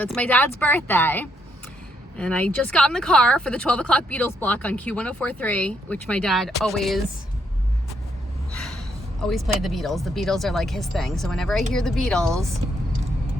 So it's my dad's birthday, and I just got in the car for the 12 o'clock Beatles block on Q1043, which my dad always played the Beatles. The Beatles are like his thing. So whenever I hear the Beatles,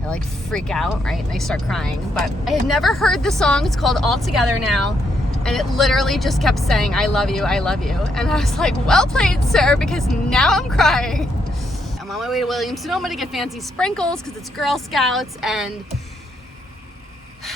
I like freak out, right? And I start crying. But I had never heard the song. It's called All Together Now. And it literally just kept saying, I love you, I love you. And I was like, well played, sir, because now I'm crying. I'm on my way to Williams-Sonoma to get fancy sprinkles because it's Girl Scouts and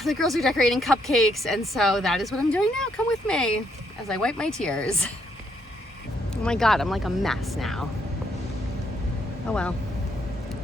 the girls are decorating cupcakes. And so that is what I'm doing now. Come with me as I wipe my tears. Oh my God, I'm like a mess now. Oh well.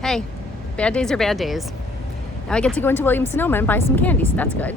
Hey, bad days are bad days. Now I get to go into Williams-Sonoma and buy some candy, so that's good.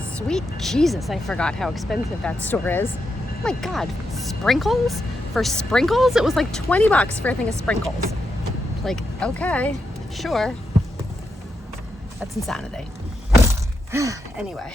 Sweet Jesus, I forgot how expensive that store is. Oh my God, sprinkles? For sprinkles? It was like 20 bucks for a thing of sprinkles. Like, okay, sure. That's insanity. Anyway,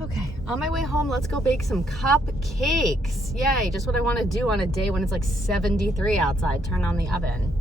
okay, on my way home, let's go bake some cupcakes. Yay, just what I want to do on a day when it's like 73 outside. Turn on the oven.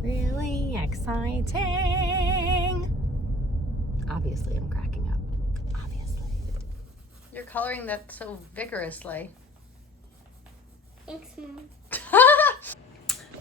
Really exciting. Obviously, I'm cracking up. Obviously. You're coloring that so vigorously. Thanks, Mom.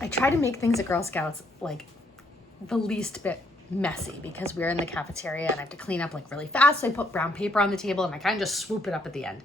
I try to make things at Girl Scouts like the least bit messy because we're in the cafeteria and I have to clean up like really fast. So I put brown paper on the table and I kind of just swoop it up at the end.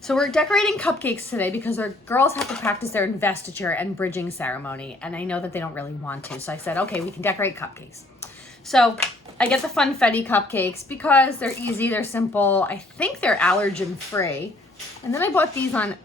So we're decorating cupcakes today because our girls have to practice their investiture and bridging ceremony. And I know that they don't really want to. So I said, okay, we can decorate cupcakes. So I get the Funfetti cupcakes because they're easy, they're simple. I think they're allergen free. And then I bought these on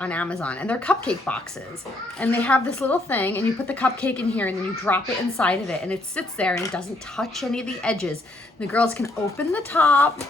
Amazon, and they're cupcake boxes. And they have this little thing, and you put the cupcake in here, and then you drop it inside of it, and it sits there, and it doesn't touch any of the edges. The girls can open the top,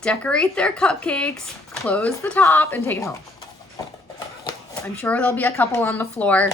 decorate their cupcakes, close the top, and take it home. I'm sure there'll be a couple on the floor.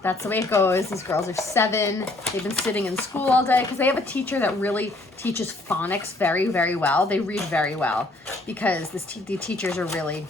That's the way it goes. These girls are 7. They've been sitting in school all day because they have a teacher that really teaches phonics very, very well. They read very well because the teachers are really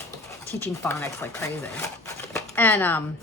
teaching phonics like crazy. And I'm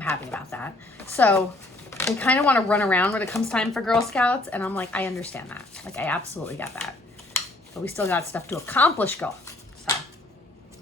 happy about that. So they kind of want to run around when it comes time for Girl Scouts. And I'm like, I understand that. Like, I absolutely get that. But we still got stuff to accomplish, girl. So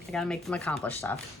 I got to make them accomplish stuff.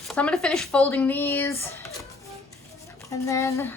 So I'm going to finish folding these, and then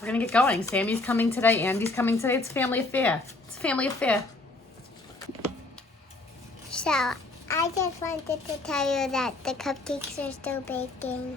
we're going to get going. Sammy's coming today. Andy's coming today. It's a family affair. It's a family affair. So, I just wanted to tell you that the cupcakes are still baking,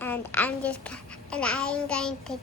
and I'm going to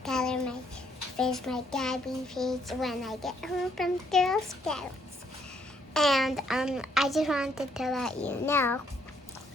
color my face, my Gabby face when I get home from Girl Scouts. And I just wanted to let you know.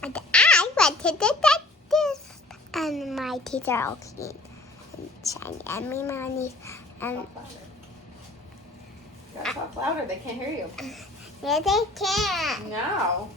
And I went to the dentist, and my teeth are all clean and shiny, and my money. And You gotta talk louder. They can't hear you. no, they can't. No.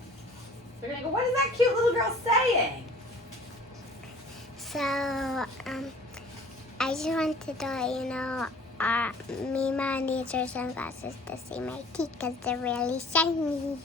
They're gonna go, what is that cute little girl saying? So, I just wanted to let you know, Mima needs her sunglasses to see my teeth because they're really shiny.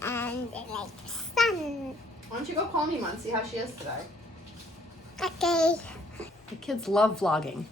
And they're like the sun. Why don't you go call Mima and see how she is today? Okay. The kids love vlogging.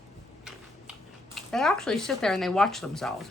They actually sit there and they watch themselves.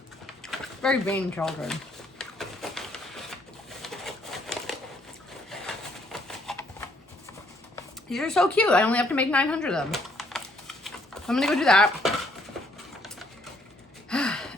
Very vain children. These are so cute. I only have to make 900 of them. I'm gonna go do that.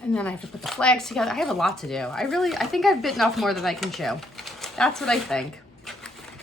And then I have to put the flags together. I have a lot to do. I think I've bitten off more than I can chew. That's what I think.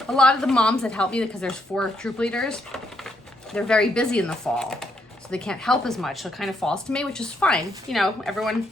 A lot of the moms that help me, because there's 4 troop leaders, they're very busy in the fall. So they can't help as much. So it kind of falls to me, which is fine. You know, everyone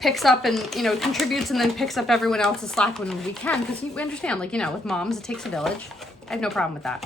picks up and, you know, contributes and then picks up everyone else's slack when we can. Because we understand, like, you know, with moms, it takes a village. I have no problem with that.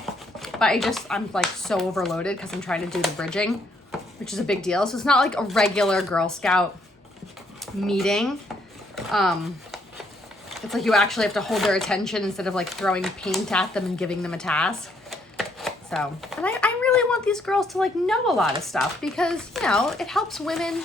But I'm like so overloaded because I'm trying to do the bridging, which is a big deal. So it's not like a regular Girl Scout meeting. It's like you actually have to hold their attention instead of like throwing paint at them and giving them a task. So, and I really want these girls to like know a lot of stuff because, you know, it helps women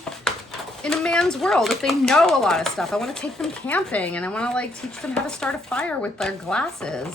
in a man's world, if they know a lot of stuff, I want to take them camping and I want to like teach them how to start a fire with their glasses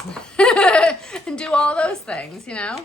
and do all those things, you know?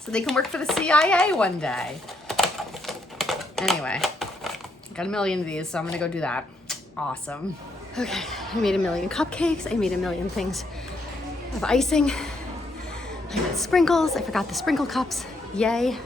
So they can work for the CIA one day. Anyway, got a million of these, so I'm gonna go do that. Awesome. Okay, I made a million cupcakes. I made a million things of icing. I got sprinkles. I forgot the sprinkle cups. Yay.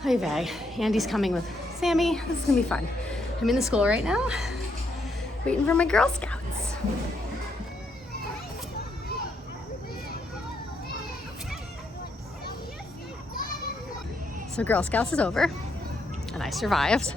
Hi, vey. Andy's coming with Sammy. This is gonna be fun. I'm in the school right now, waiting for my Girl Scouts. So Girl Scouts is over, and I survived.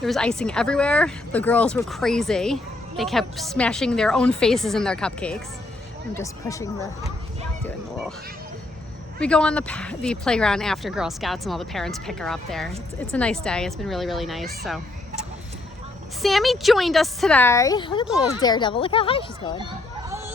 There was icing everywhere. The girls were crazy. They kept smashing their own faces in their cupcakes. I'm just doing the little. We go on the playground after Girl Scouts and all the parents pick her up there. It's a nice day. It's been really, really nice. So Sammy joined us today. Look at the little daredevil. Look how high she's going.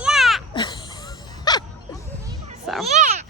Yeah. So Yeah.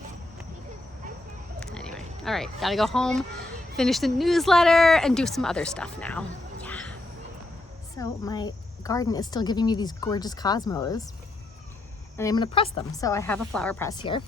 anyway, all right, gotta go home, finish the newsletter, and do some other stuff now. Yeah. So my garden is still giving me these gorgeous cosmos, and I'm gonna press them. So I have a flower press here.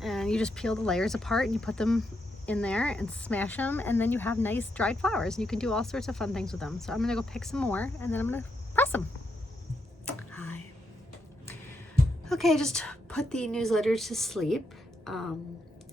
And you just peel the layers apart and you put them in there and smash them, and then you have nice dried flowers. And you can do all sorts of fun things with them. So I'm gonna go pick some more and then I'm gonna press them. Hi. Okay, just put the newsletter to sleep.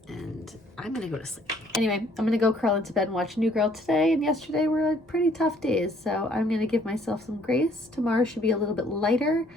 And I'm gonna go to sleep. Anyway, I'm gonna go curl into bed and watch New Girl today. And yesterday were like pretty tough days. So I'm gonna give myself some grace. Tomorrow should be a little bit lighter.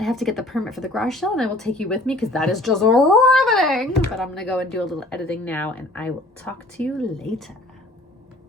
I have to get the permit for the garage sale and I will take you with me because that is just riveting. But I'm going to go and do a little editing now and I will talk to you later.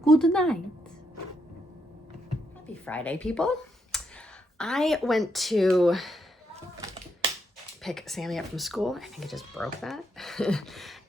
Good night. Happy Friday, people. I went to pick Sammy up from school. I think I just broke that.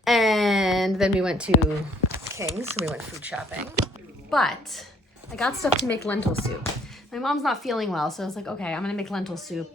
And then we went to King's, so we went food shopping. But I got stuff to make lentil soup. My mom's not feeling well, so I was like, okay, I'm going to make lentil soup.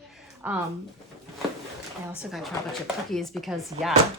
I also got chocolate chip cookies because yeah.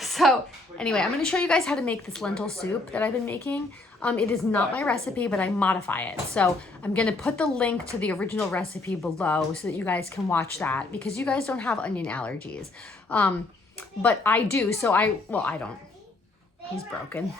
So anyway, I'm going to show you guys how to make this lentil soup that I've been making. It is not my recipe, but I modify it. So I'm going to put the link to the original recipe below so that you guys can watch that because you guys don't have onion allergies. But I do. So I don't. He's broken.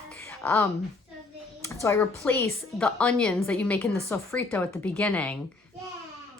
So I replace the onions that you make in the sofrito at the beginning.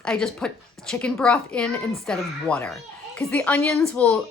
I just put chicken broth in instead of water because the onions will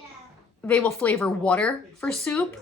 flavor water for soup,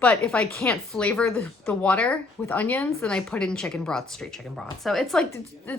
but if I can't flavor the water with onions, then I put in chicken broth, straight chicken broth. So it's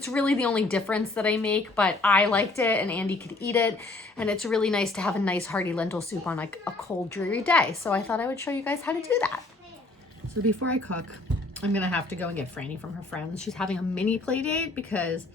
really the only difference that I make, but I liked it and Andy could eat it, and it's really nice to have a nice hearty lentil soup on like a cold dreary day. So I thought I would show you guys how to do that. So before I cook, I'm gonna have to go and get Franny from her friends. She's having a mini play date because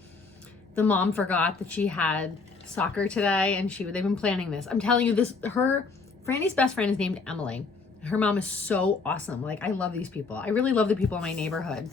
the mom forgot that she had soccer today and they've been planning this. I'm telling you this, Franny's best friend is named Emily. Her mom is so awesome. Like I love these people. I really love the people in my neighborhood.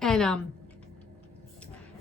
And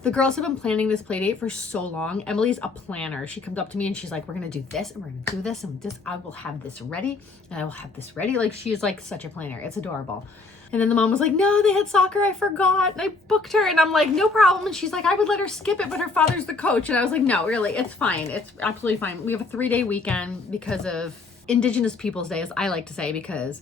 the girls have been planning this play date for so long. Emily's a planner. She comes up to me and she's like, we're gonna do this and we're gonna do this and this. I will have this ready and I will have this ready. Like she's like such a planner. It's adorable. And then the mom was like, no, they had soccer. I forgot. And I booked her. And I'm like, no problem. And she's like, I would let her skip it, but her father's the coach. And I was like, no, really, it's fine. It's absolutely fine. We have a 3-day weekend because of Indigenous Peoples Day, as I like to say, because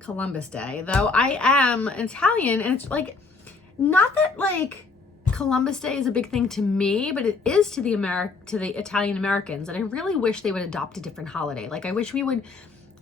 Columbus Day. Though I am Italian, and it's like, not that like Columbus Day is a big thing to me, but it is to the Italian Americans. And I really wish they would adopt a different holiday. Like I wish we would.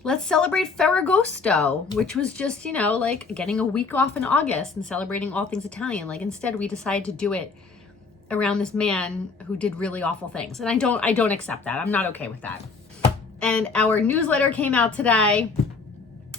Let's celebrate Ferragosto, which was just, you know, like getting a week off in August and celebrating all things Italian. Like instead we decided to do it around this man who did really awful things. And I don't accept that. I'm not okay with that. And our newsletter came out today.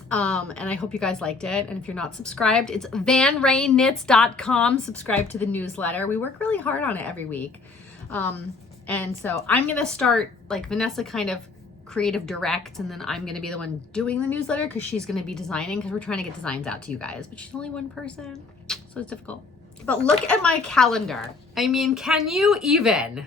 And I hope you guys liked it. And if you're not subscribed, it's vanrayknits.com. Subscribe to the newsletter. We work really hard on it every week. And so I'm going to start like Vanessa kind of creative direct, and then I'm going to be the one doing the newsletter because she's going to be designing, because we're trying to get designs out to you guys, but she's only one person, so it's difficult. But look at my calendar. I mean, can you even?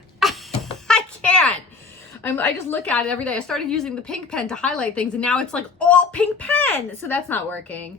I can't. I just look at it every day. I started using the pink pen to highlight things, and now it's like all pink pen, so that's not working.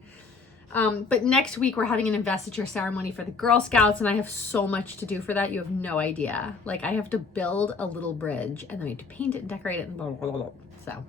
But next week we're having an investiture ceremony for the Girl Scouts, and I have so much to do for that. You have no idea. Like, I have to build a little bridge, and then we have to paint it and decorate it and blah, blah, blah, blah. So,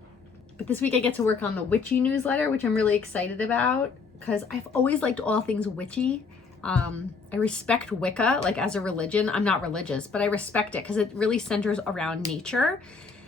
but this week I get to work on the witchy newsletter, which I'm really excited about because I've always liked all things witchy. I respect Wicca, like, as a religion. I'm not religious, but I respect it because it really centers around nature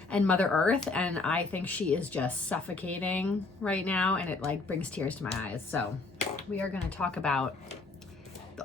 and Mother Earth, and I think she is just suffocating right now, and it like brings tears to my eyes. So we are going to talk about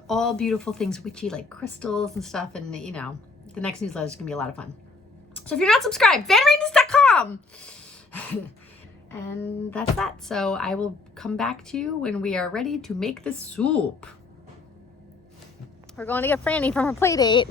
all beautiful things witchy, like crystals and stuff, and you know, the next newsletter is going to be a lot of fun. So if you're not subscribed, vanrainus.com. And that's that. So I will come back to you when we are ready to make the soup. We're going to get Franny from her play date.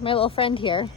My little friend here.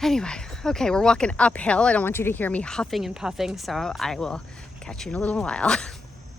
Anyway, okay, we're walking uphill. I don't want you to hear me huffing and puffing, so I will catch you in a little while.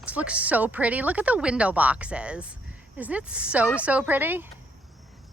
This looks so pretty. Look at the window boxes. Isn't it so, so pretty?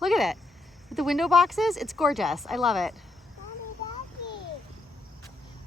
Look at it. With the window boxes, it's gorgeous. I love it.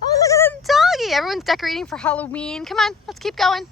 Oh, look at the doggy. Everyone's decorating for Halloween. Come on, let's keep going.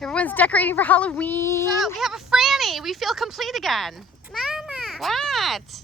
Everyone's decorating for Halloween. So we have a Franny. We feel complete again. Mama. What?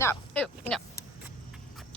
No. Ew, no.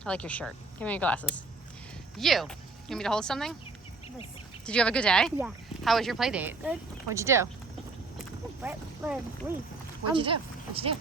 I like your shirt. Give me your glasses. You want me to hold something? Yes. Did you have a good day? Yeah. How was your play date? Good. What'd you do? Where'd leave? What'd you do? What'd you do?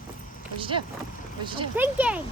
What'd you do? What'd you do? Thinking.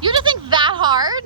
You just think that hard?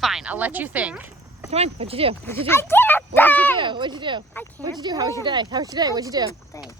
Fine, I'll let you think. Come on. What'd you do? What'd you do? I can't think. What'd you do? What'd you do? I can't What'd you do? How was your day? How was your day? What'd you do? Think.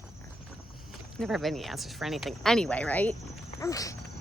Never have any answers for anything anyway, right?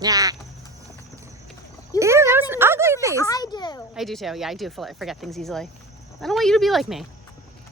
Nah. You Ew, that was an ugly face. I do. I do too. Yeah, I do forget things easily. I don't want you to be like me.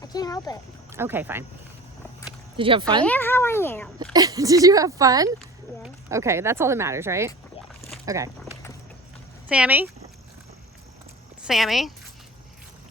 I can't help it. Okay, fine. Did you have I fun? am how I am. Did you have fun? Yeah. Okay, that's all that matters, right? Yeah. Okay. Sammy? Sammy?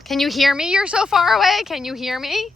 Can you hear me? You're so far away. Can you hear me?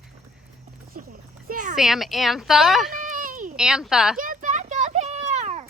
Sam. Samantha? Sammy! Antha. Get back up here!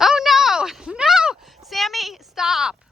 Oh no! No! Sammy, stop!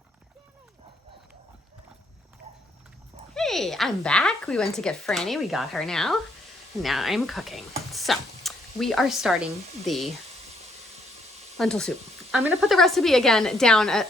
Hey, I'm back. We went to get Franny. We got her now. Now I'm cooking. So, we are starting the lentil soup. I'm going to put the recipe again down at,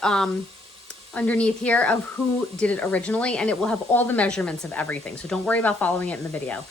underneath here of who did it originally, and it will have all the measurements of everything. So don't worry about following it in the video.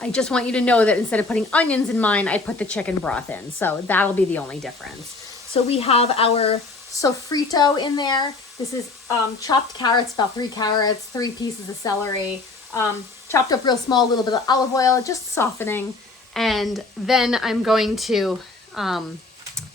I just want you to know that instead of putting onions in mine, I put the chicken broth in. So that'll be the only difference. So we have our sofrito in there. This is chopped carrots, about 3 carrots, 3 pieces of celery, chopped up real small, a little bit of olive oil, just softening. And then I'm going to,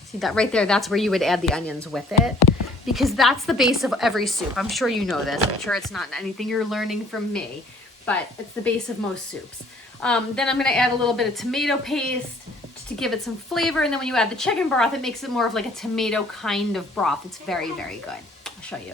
see that right there, that's where you would add the onions with it, because that's the base of every soup. I'm sure you know this. I'm sure it's not anything you're learning from me, but it's the base of most soups. Then I'm going to add a little bit of tomato paste just to give it some flavor. And then when you add the chicken broth, it makes it more of like a tomato kind of broth. It's very, very good. I'll show you.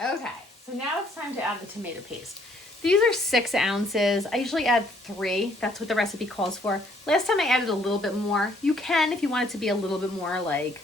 Okay, so now it's time to add the tomato paste. These are 6 ounces. I usually add 3. That's what the recipe calls for. Last time I added a little bit more. You can if you want it to be a little bit more like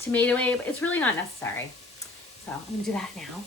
tomato-y, but it's really not necessary. So I'm going to do that now.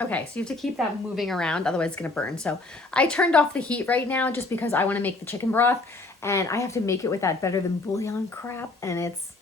Okay, so you have to keep that moving around, otherwise it's gonna burn. So I turned off the heat right now just because I wanna make the chicken broth, and I have to make it with that better than bouillon crap, and it's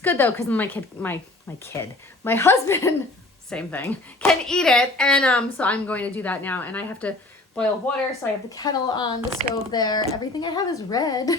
good though, because my husband, same thing, can eat it, and so I'm going to do that now, and I have to boil water, so I have the kettle on the stove there. Everything I have is red,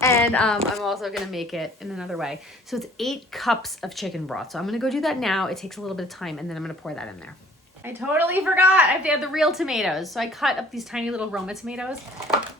and I'm also gonna make it in another way. So it's 8 cups of chicken broth, so I'm gonna go do that now. It takes a little bit of time, and then I'm gonna pour that in there. I totally forgot. I have to add the real tomatoes. So I cut up these tiny little Roma tomatoes.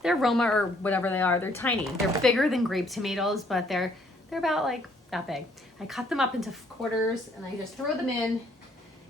They're Roma or whatever they are. They're tiny. They're bigger than grape tomatoes, but they're about like that big. I cut them up into quarters and I just throw them in.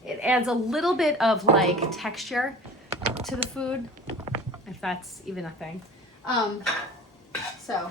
It adds a little bit of like texture to the food, if that's even a thing. So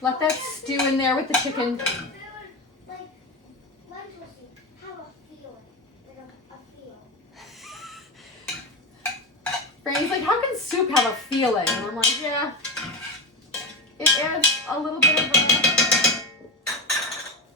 let that stew in there with the chicken. Franny's like, how can soup have a feeling. And I'm like, yeah, it adds a little bit of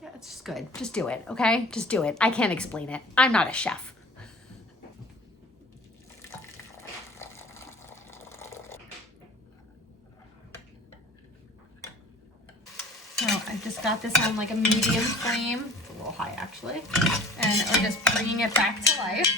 yeah, it's just good. Just do it, okay? Just do it. I can't explain it. I'm not a chef. So I just got this on like a medium flame. It's a little high actually. And we're just bringing it back to life.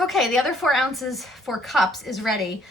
Okay, the other 4 ounces, 4 cups is ready.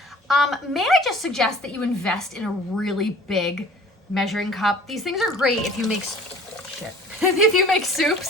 May I just suggest that you invest in a really big measuring cup? These things are great if you make, if you make soups.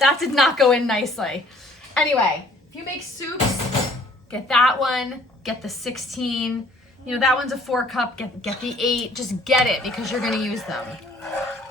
That did not go in nicely. Anyway, if you make soups, get that one, get the 16. You know, that one's a 4 cup, get the 8. Just get it because you're gonna use them.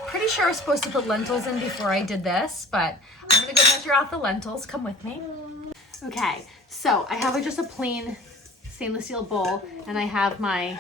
Pretty sure I was supposed to put lentils in before I did this, but I'm gonna go measure out the lentils. Come with me. Okay, so I have just a plain stainless steel bowl and I have my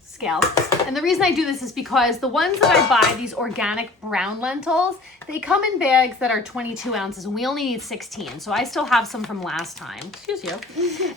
scale. And the reason I do this is because the ones that I buy, these organic brown lentils, they come in bags that are 22 ounces and we only need 16. So I still have some from last time, excuse you.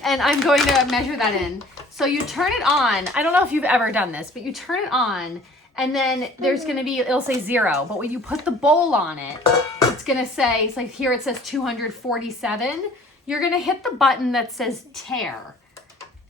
And I'm going to measure that in. So you turn it on. I don't know if you've ever done this, but you turn it on and then there's gonna be, it'll say 0. But when you put the bowl on it, it's gonna say, it's like here it says 247. You're gonna hit the button that says tare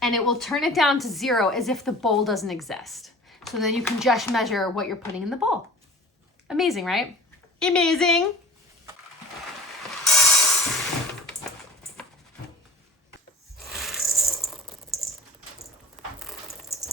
and it will turn it down to 0 as if the bowl doesn't exist. So then you can just measure what you're putting in the bowl. Amazing, right? Amazing.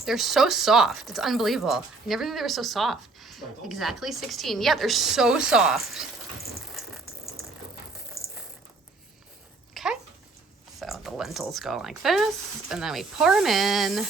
They're so soft. It's unbelievable. I never knew they were so soft. Exactly 16. Yeah, they're so soft. Okay. So the lentils go like this, and then we pour them in.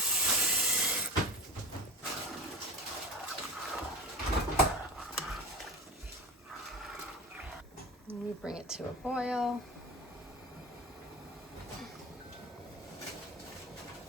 And we bring it to a boil.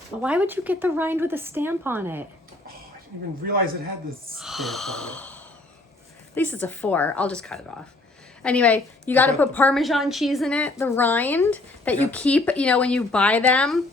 Why would you get the rind with a stamp on it? Oh, I didn't even realize it had this stamp on it. At least it's a 4. I'll just cut it off. Anyway, you got to put Parmesan cheese in it. The rind that you keep, you know, when you buy them,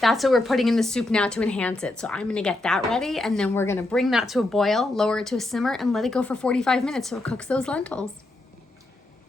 that's what we're putting in the soup now to enhance it. So I'm going to get that ready, and then we're going to bring that to a boil, lower it to a simmer, and let it go for 45 minutes so it cooks those lentils.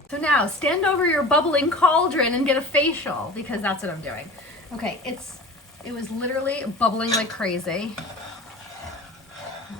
So now, stand over your bubbling cauldron and get a facial, because that's what I'm doing. Okay, it was literally bubbling like crazy.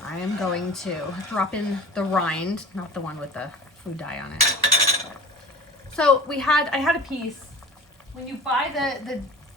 I am going to drop in the rind, not the one with the food dye on it. So I had a piece. When you buy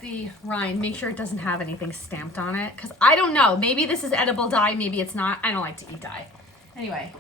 the rind, make sure it doesn't have anything stamped on it, because I don't know, maybe this is edible dye, maybe it's not. I don't like to eat dye. Anyway,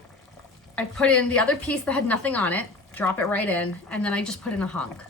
I put in the other piece that had nothing on it, drop it right in, and then I just put in a hunk,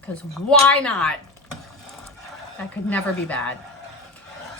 because why not? That could never be bad.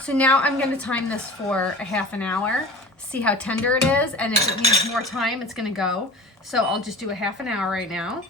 So now I'm going to time this for a half an hour, see how tender it is, and if it needs more time, it's going to go. So I'll just do a half an hour right now.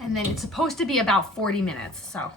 And then it's supposed to be about 40 minutes. So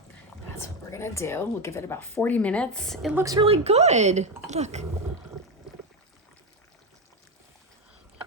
that's what we're going to do. We'll give it about 40 minutes. It looks really good. Look.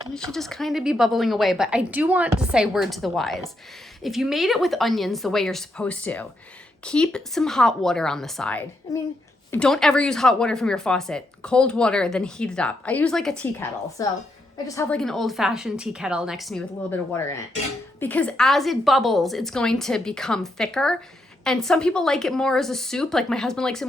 And it should just kind of be bubbling away. But I do want to say word to the wise. If you made it with onions the way you're supposed to, keep some hot water on the side. I mean, don't ever use hot water from your faucet. Cold water, then heat it up. I use like a tea kettle. So I just have like an old-fashioned tea kettle next to me with a little bit of water in it. Because as it bubbles, it's going to become thicker. And some people like it more as a soup. Like my husband likes it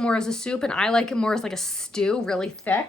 more as a soup, and I like it more as like a stew, really thick.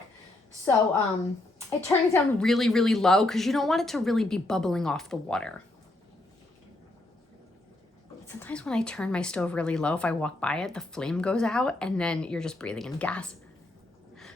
So I turn it down really, really low because you don't want it to really be bubbling off the water. Sometimes when I turn my stove really low, if I walk by it, the flame goes out and then you're just breathing in gas.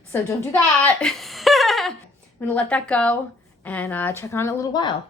So don't do that. I'm gonna let that go and check on it a little while.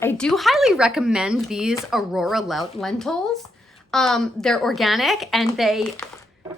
I do highly recommend these Aurora lentils. They're organic, and they,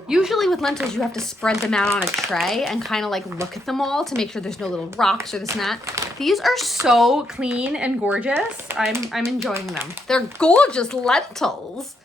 usually with lentils, you have to spread them out on a tray and kind of like look at them all to make sure there's no little rocks or this and that. These are so clean and gorgeous. I'm enjoying them. They're gorgeous lentils.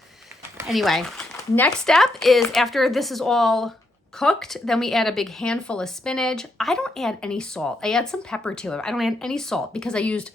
Anyway, next step is after this is all cooked, then we add a big handful of spinach. I don't add any salt. I add some pepper to it. I don't add any salt because I used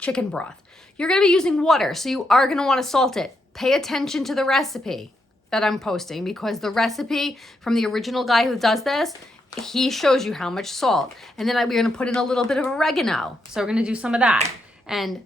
chicken broth. You're gonna be using water, so you are gonna wanna salt it. Pay attention to the recipe that I'm posting because the recipe from the original guy who does this, he shows you how much salt. And then we're gonna put in a little bit of oregano. So we're gonna do some of that. And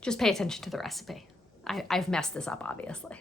just pay attention to the recipe. I've messed this up, obviously.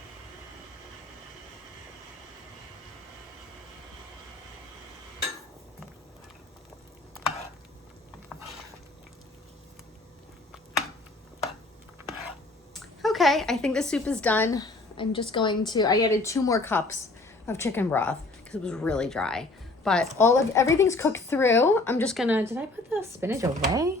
Okay, I think the soup is done. I'm just going to, I added 2 more cups of chicken broth because it was really dry. But everything's cooked through. I'm just gonna, did I put the spinach away?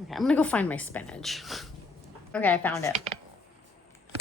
Okay, I'm gonna go find my spinach. Okay, I found it.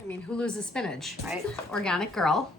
I mean, who loses spinach, right? Organic girl.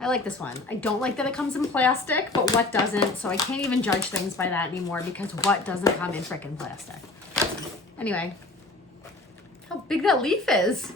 I like this one. I don't like that it comes in plastic, but what doesn't? So I can't even judge things by that anymore because what doesn't come in frickin' plastic? Anyway, how big that leaf is.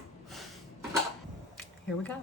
Here we go.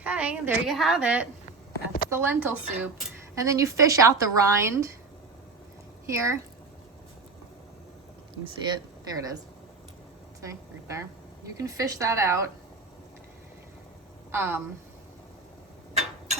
Okay, there you have it. That's the lentil soup. And then you fish out the rind here. You see it? There it is. See, right there. You can fish that out. I'm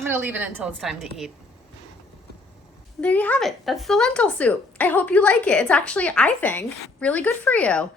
gonna leave it until it's time to eat. There you have it. That's the lentil soup. I hope you like it. It's actually, I think, really good for you.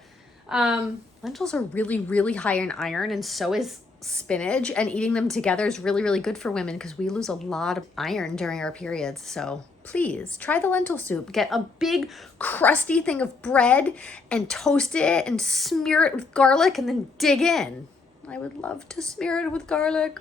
Lentils are really, really high in iron, and so is spinach, and eating them together is really, really good for women because we lose a lot of iron during our periods. So please try the lentil soup. Get a big crusty thing of bread and toast it and smear it with garlic and then dig in. I would love to smear it with garlic.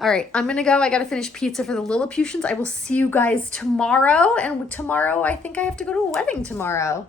All right, I'm gonna go. I gotta finish pizza for the Lilliputians. I will see you guys tomorrow. And tomorrow, I think I have to go to a wedding tomorrow.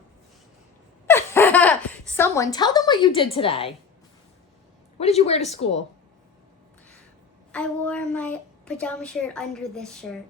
Someone, tell them what you did today. What did you wear to school? I wore my pajama shirt under this shirt.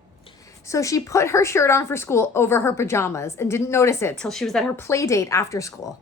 So she put her shirt on for school over her pajamas and didn't notice it till she was at her play date after school.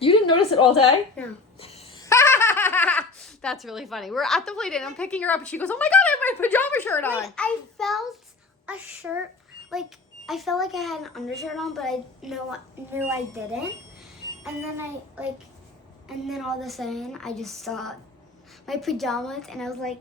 You didn't notice it all day? No. That's really funny. We're at the play date and I'm picking her up and she goes, oh my God, I have my pajama shirt on. Like, I felt a shirt, like, I felt like I had an undershirt on, but I knew I didn't. And then and then all of a sudden I just saw my pajamas and I was like,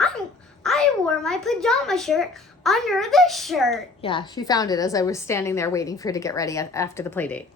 I wore my pajama shirt under this shirt. Yeah, she found it as I was standing there waiting for her to get ready after the play date.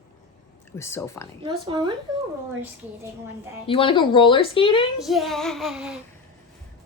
It was so funny. You know, so I want to go roller skating one day. You want to go roller skating? Yeah.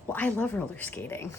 Well, I love roller skating.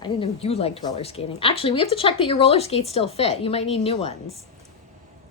I didn't know you liked roller skating. Actually, we have to check that your roller skates still fit. You might need new ones.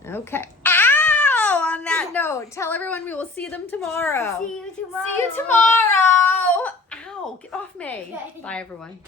Okay. Ow! On that note, tell everyone we will see them tomorrow. See you tomorrow. See you tomorrow. Ow, get off me. Okay. Bye, everyone.